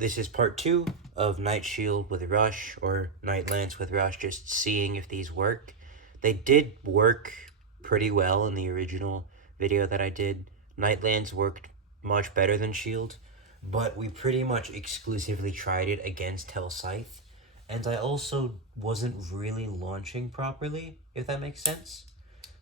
This is part 2 of KnightShield with Rush, or Knight Lance with Rush, just seeing if these work. They did work pretty well in the original video that I did. Knight Lance worked much better than Shield, but we pretty much exclusively tried it against Hell Scythe, and I also wasn't really launching properly, if that makes sense.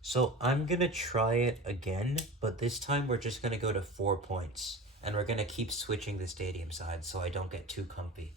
So I'm gonna try it again, but this time we're just gonna go to 4 points. And we're gonna keep switching the stadium side so I don't get too comfy.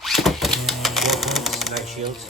4 points, Knight Shields.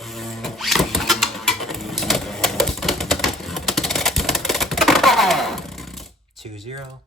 2-0.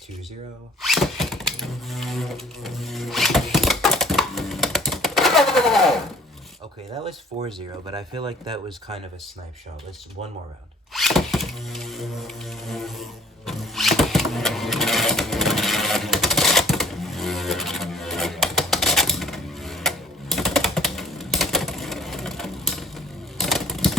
2-0. Okay, that was 4-0, but I feel like that was kind of a snipe shot. Let's one more round.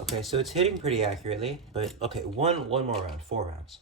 Okay, so it's hitting pretty accurately, but okay, one more round, 4 rounds.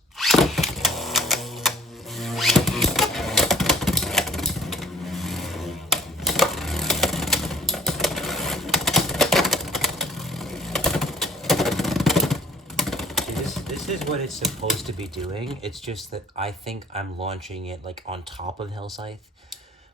This is what it's supposed to be doing. It's just that I think I'm launching it like on top of Hell Scythe.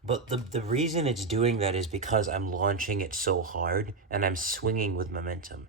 But the reason it's doing that is because I'm launching it so hard and I'm swinging with momentum.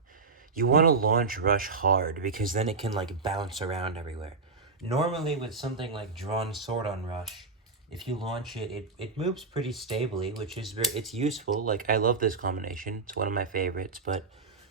You want to launch Rush hard because then it can like bounce around everywhere. Normally with something like Drawn Sword on Rush, if you launch it, it moves pretty stably, which is it's useful. Like, I love this combination. It's one of my favorites, but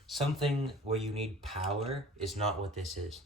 something where you need power is not what this is.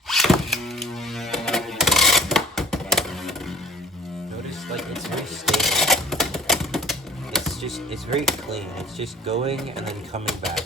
Notice, like, it's very stable. It's very clean. It's just going and then coming back.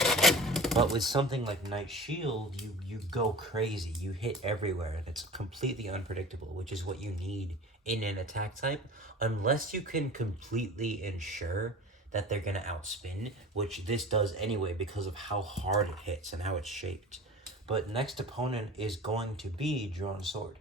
But with something like KnightShield, you go crazy. You hit everywhere, and it's completely unpredictable, which is what you need in an attack type, unless you can completely ensure that they're going to outspin, which this does anyway because of how hard it hits and how it's shaped. But next opponent is going to be Drawn Sword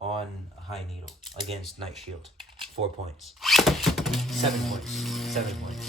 on High Needle against KnightShield. 4 points. 7 points. 7 points.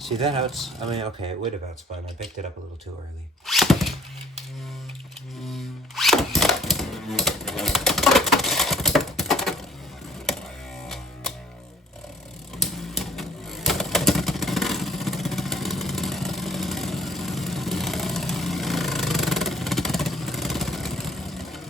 See, that outs... I mean, okay, it would have outspun. I picked it up a little too early.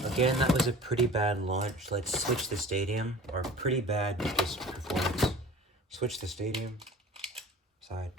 Again, that was a pretty bad launch. Let's switch the stadium, or pretty bad just performance. Switch the stadium. Side.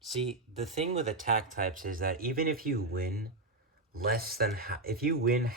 See, the thing with attack types is that even if you win less than if you win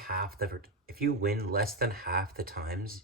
less than half the times,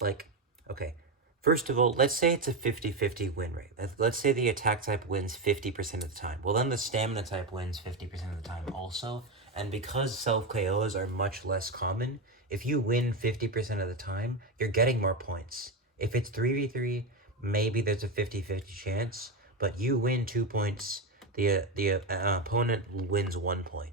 like, okay, first of all, let's say it's a 50-50 win rate. Let's say the attack type wins 50% of the time. Well, then the stamina type wins 50% of the time also. And because self-KOs are much less common, if you win 50% of the time, you're getting more points. If it's 3v3, maybe there's a 50-50 chance, but you win 2 points, the opponent wins 1 point.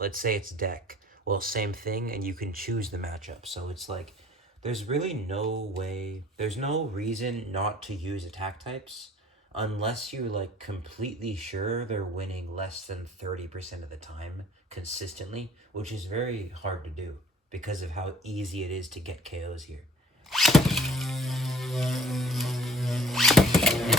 Let's say it's deck. Well, same thing, and you can choose the matchup. So it's like, there's really no way, there's no reason not to use attack types unless you're like completely sure they're winning less than 30% of the time consistently, which is very hard to do because of how easy it is to get KOs here.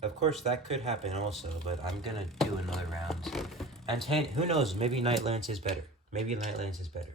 Of course, that could happen also, but I'm gonna do another round. And who knows, maybe Knight Lance is better. Maybe Knight Lance is better.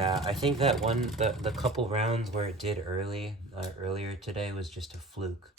Yeah, I think that the couple rounds where it did earlier today was just a fluke.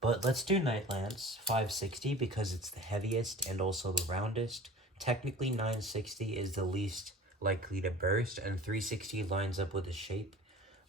But let's do Night Lance 560 because it's the heaviest and also the roundest. Technically 960 is the least likely to burst, and 360 lines up with the shape.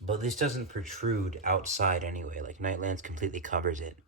But this doesn't protrude outside anyway, like Night Lance completely covers it.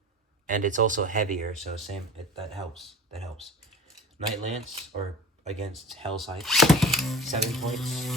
And it's also heavier, so that helps. That helps. Night Lance, or against Hell Scythe, 7 points.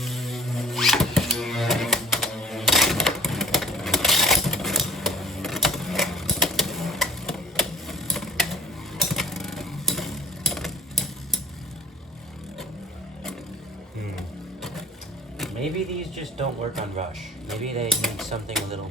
Maybe these just don't work on Rush. Maybe they need something a little,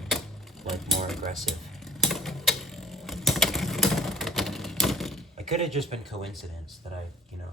like, more aggressive. It could have just been coincidence that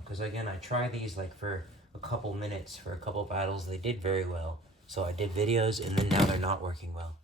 because again, I tried these, like, for a couple minutes, for a couple battles. They did very well. So I did videos, and then now they're not working well.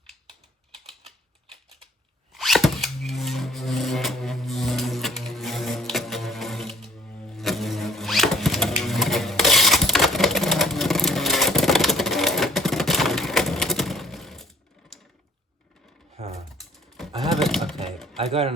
I got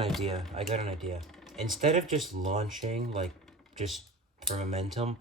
an idea. Instead of just launching, like, just for momentum,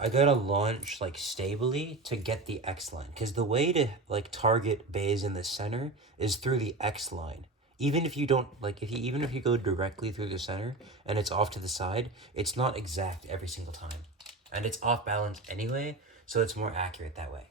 I gotta launch, like, stably to get the X line. Because the way to, like, target bays in the center is through the X line. Even if you don't, like, even if you go directly through the center and it's off to the side, it's not exact every single time. And it's off balance anyway, so it's more accurate that way.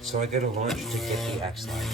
So I gotta launch to get the X line.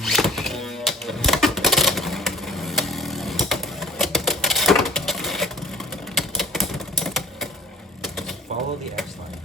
Follow the X line.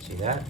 See that?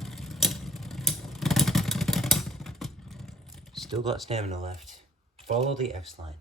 Still got stamina left. Follow the X line.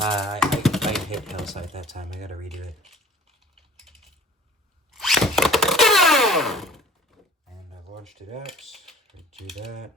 I hit Hellside that time. I gotta redo it. And I launched it X. Do that.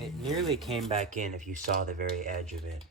It nearly came back in if you saw the very edge of it.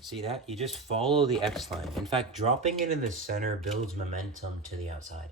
See that? You just follow the X line. In fact, dropping it in the center builds momentum to the outside.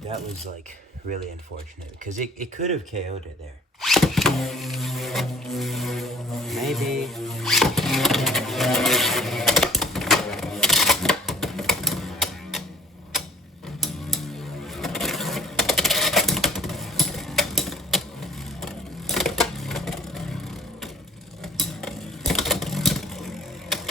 That was like really unfortunate because it could have KO'd it there. Maybe.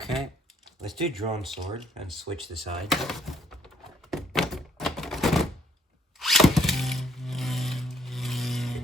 Okay, let's do drawn sword and switch the side.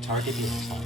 Target the inside.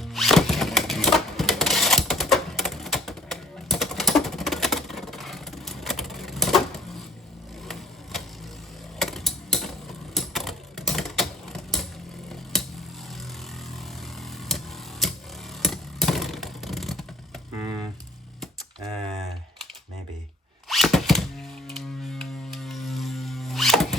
Maybe.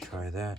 Try that.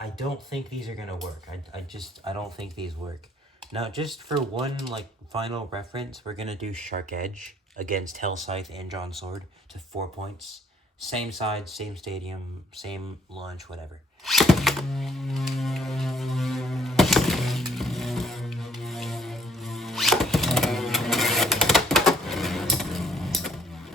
I don't think these are gonna work. I don't think these work. Now, just for one, like, final reference, we're gonna do Shark Edge against Hell Scythe and John Sword to 4 points. Same side, same stadium, same launch, whatever.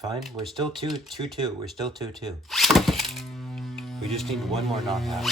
Fine. We're still 2-2. We're still 2-2. We just need one more knockout.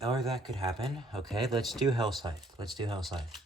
Or that could happen. Okay, let's do Hell Scythe. Let's do Hell Scythe.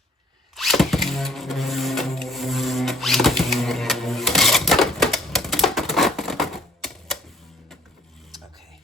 Okay.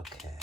Okay.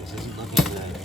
This isn't looking good.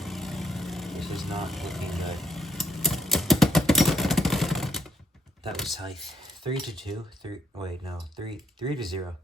This is not looking good. That was Scythe. 3-2. 3-0.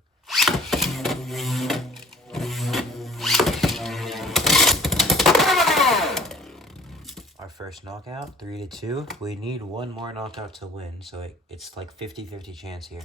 Our first knockout, 3-2. We need one more knockout to win, so it's like 50-50 chance here.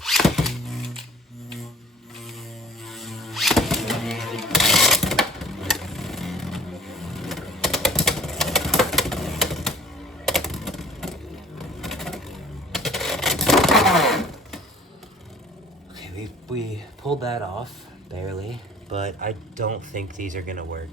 Okay, we pulled that off, barely, but I don't think these are gonna work.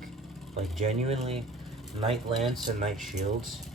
Like, genuinely, Knight Lance and KnightShields,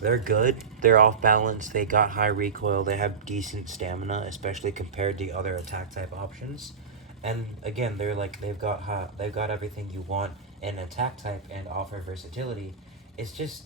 they're good. They're off balance. They got high recoil. They have decent stamina, especially compared to other attack type options. And again, they've got everything you want in attack type and offer versatility. It's just,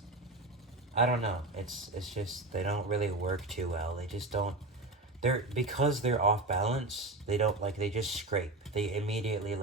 I don't know. It's just they don't really work too well. They just don't. Because they're off balance. They don't they just scrape. They immediately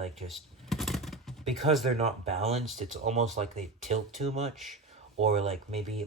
because they're not balanced. It's almost like they tilt too much. Or maybe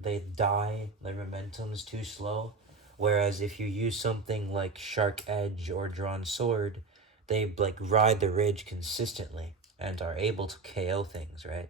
they die, their momentum's too slow. Whereas if you use something like Shark Edge or Drawn Sword, they ride the ridge consistently and are able to KO things, right?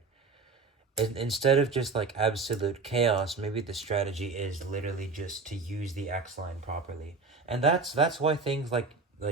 Instead of just absolute chaos, maybe the strategy is literally just to use the X line properly. And that's why things like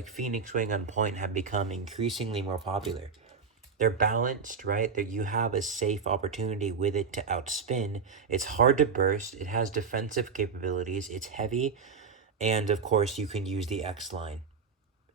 Phoenix Wing on point have become increasingly more popular. They're balanced, right? You have a safe opportunity with it to outspin. It's hard to burst. It has defensive capabilities. It's heavy. And, of course, you can use the X line.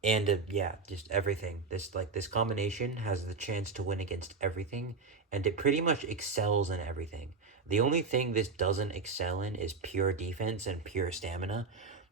And, yeah, just everything. This combination has the chance to win against everything. And it pretty much excels in everything. The only thing this doesn't excel in is pure defense and pure stamina.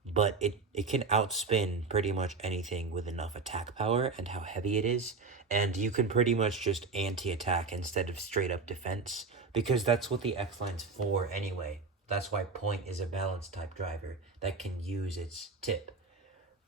But it can outspin pretty much anything with enough attack power and how heavy it is. And you can pretty much just anti-attack instead of straight up defense. Because that's what the X-Line's for anyway. That's why point is a balance type driver that can use its tip.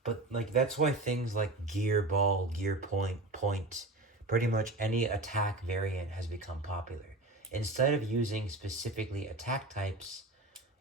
But that's why things like Gear Ball, Gear Point, pretty much any attack variant has become popular. Instead of using specifically attack types,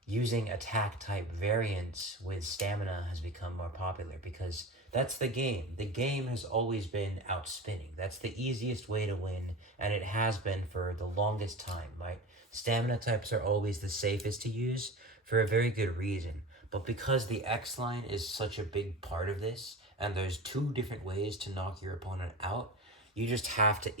using attack type variants with stamina has become more popular because that's the game. The game has always been outspinning. That's the easiest way to win, and it has been for the longest time, right? Stamina types are always the safest to use for a very good reason. But because the X line is such a big part of this, and there's 2 different ways to knock your opponent out, you just have to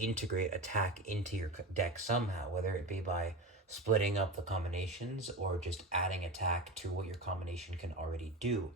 integrate attack into your deck somehow, whether it be by splitting up the combinations or just adding attack to what your combination can already do.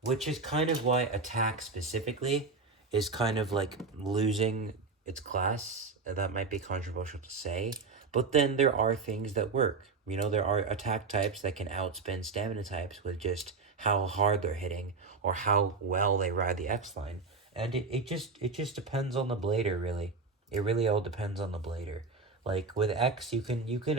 Which is kind of why attack specifically is kind of losing its class. That might be controversial to say, But then there are things that work. You know, there are attack types that can outspin stamina types with just how hard they're hitting or how well they ride the X line. And it just depends on the blader, really. It really all depends on the blader. Like with X, you can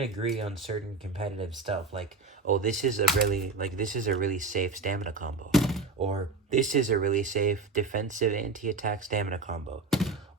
agree on certain competitive stuff, like, oh, this is a really safe stamina combo, or this is a really safe defensive anti-attack stamina combo,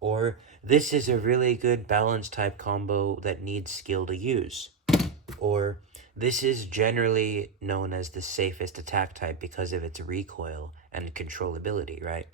or this is a really good balance type combo that needs skill to use, or this is generally known as the safest attack type because of its recoil and controllability, right?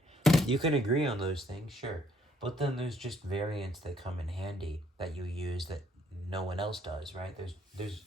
You can agree on those things, sure. But then there's just variants that come in handy that you use that no one else does, right? There's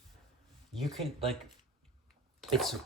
you can like it's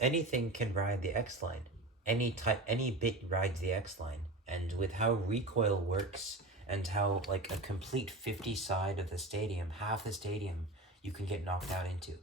anything can ride the X line. Any bit rides the X line. And with how recoil works and how like a complete 50 side of the stadium, half the stadium you can get knocked out into.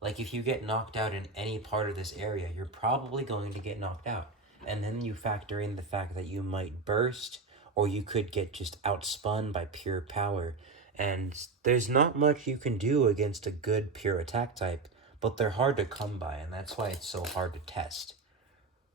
Like if you get knocked out in any part of this area, you're probably going to get knocked out. And then you factor in the fact that you might burst or you could get just outspun by pure power. And there's not much you can do against a good pure attack type, but they're hard to come by, and that's why it's so hard to test.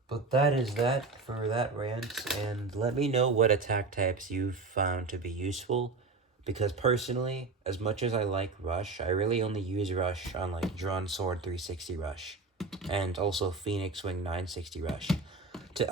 But that is that for that rant, and let me know what attack types you've found to be useful. Because personally, as much as I like Rush, I really only use Rush on like Drawn Sword 360 Rush, and also Phoenix Wing 960 Rush.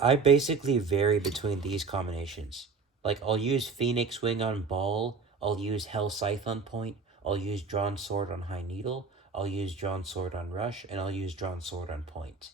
I basically vary between these combinations. Like, I'll use Phoenix Wing on Ball, I'll use Hell Scythe on Point, I'll use Drawn Sword on High Needle, I'll use Drawn Sword on Rush, and I'll use Drawn Sword on Point.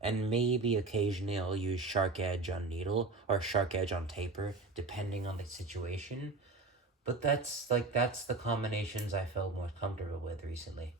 And maybe occasionally I'll use Shark Edge on Needle, or Shark Edge on Taper, depending on the situation. But that's the combinations I felt most comfortable with recently.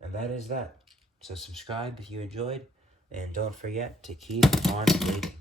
And that is that. So subscribe if you enjoyed, and don't forget to keep on blading.